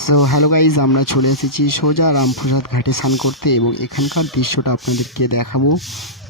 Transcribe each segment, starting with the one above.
So hello guys, আমরা চলে এসেছি সোজা রামপ্রসাদ ঘাটে স্নান করতে এবং এখানকার দৃশ্যটা আপনাদেরকে দেখাবো।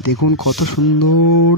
দেখুন কত সুন্দর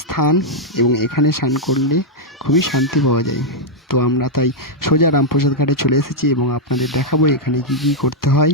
স্থান এবং এখানে স্নান করলে খুবই শান্তি পাওয়া যায়। তো আমরা তাই সোজা রামপ্রসাদ ঘাটে চলে এসেছি এবং আপনাদের দেখাবো এখানে কি কি করতে হয়।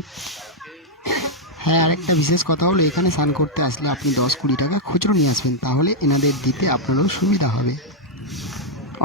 হ্যাঁ, আরেকটা বিশেষ কথা হলো, এখানে স্নান করতে আসলে আপনি 10-20 টাকা খুচরো নিয়ে আসবেন, তাহলে এনাদের দিতে আপনারও সুবিধা হবে।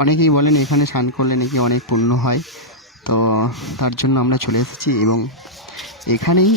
অনেকেই বলেন এখানে স্নান করলে নাকি অনেক পুণ্য হয়, তো তার জন্য আমরা চলে এসেছি এবং এখানেই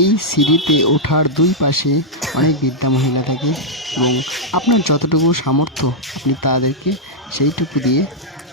এই সিঁড়িতে ওঠার দুই পাশে অনেক বৃদ্ধা মহিলা থাকে এবং আপনার যতটুকু সামর্থ্য আপনি তাদেরকে সেইটুকু দিয়ে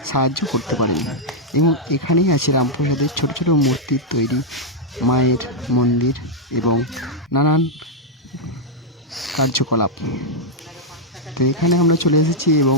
সাহায্য করতে পারেন। এবং এখানেই আছে রামপ্রসাদের ছোটো ছোটো মূর্তির তৈরি মায়ের মন্দির এবং নানান কার্যকলাপ। তো এখানে আমরা চলে এসেছি এবং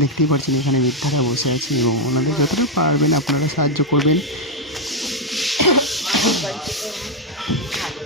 দেখতেই পাচ্ছেন এখানে বৃদ্ধারা বসে আছে এবং ওনাদের যতটা পারবেন আপনারা সাহায্য করবেন।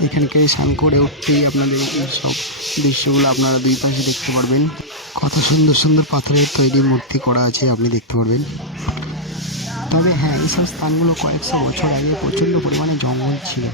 এখানকে স্নান করে উঠতেই আপনাদের এই সব দৃশ্যগুলো আপনারা দুই পাশে দেখতে পারবেন। কত সুন্দর সুন্দর পাথরের তৈরি মূর্তি করা আছে আপনি দেখতে পারবেন। তবে হ্যাঁ, এইসব স্থানগুলো কয়েকশো বছর আগে প্রচণ্ড পরিমাণে জঙ্গল ছিল,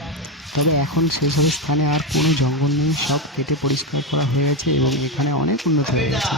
তবে এখন সেসব স্থানে আর কোনো জঙ্গল নেই, সব কেটে পরিষ্কার করা হয়ে গেছে এবং এখানে অনেক উন্নত হয়ে গেছে।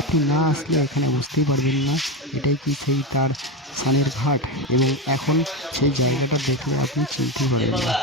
আপনি না আসলে এখানে বুঝতেই পারবেন না এটাই কি সেই তার স্নানের ঘাট, এবং এখন সেই জায়গাটা দেখলে আপনি চিনতেই পারবেন না।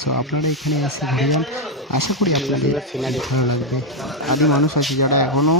সো আপনারা এখানে এসে ঘুরে যান, আশা করি আপনাদের ভালো লাগবে। আদি মানুষ আছে যারা এখনও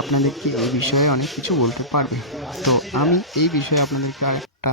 আপনাদেরকে এই বিষয়ে অনেক কিছু বলতে পারবে। তো আমি এই বিষয়ে আপনাদেরকে আরেকটা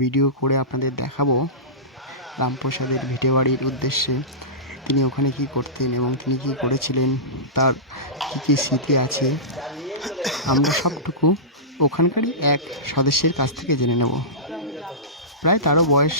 ভিডিও করে আপনাদের দেখাবো রামপ্রসাদের ভিটে বাড়ির উদ্দেশ্যে। তিনি ওখানে কি করতেন এবং তিনি কি করেছিলেন, তার কী কী স্মৃতি আছে, আমরা সবটুকু ওখানকারই এক সদস্যের কাছ থেকে জেনে নেব। প্রায় তারও বয়স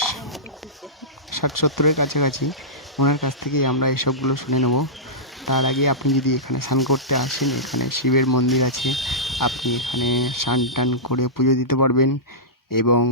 60-70-এর কাছাকাছি, ওনার কাছ থেকেই আমরা এসবগুলো শুনে নেব। তার আগে আপনি যদি এখানে স্নান করতে আসেন, এখানে শিবের মন্দির আছে, আপনি এখানে স্নান টান করে পুজো দিতে পারবেন এবং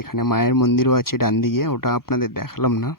এখানে মায়ের মন্দিরও আছে ডান দিকে, ওটা আপনাদের দেখালাম না,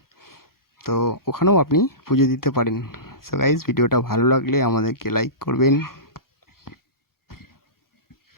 তো ওখানেও আপনি পুজো দিতে পারেন। সো গাইজ, ভিডিওটা ভালো লাগলে আমাদেরকে লাইক করবেন।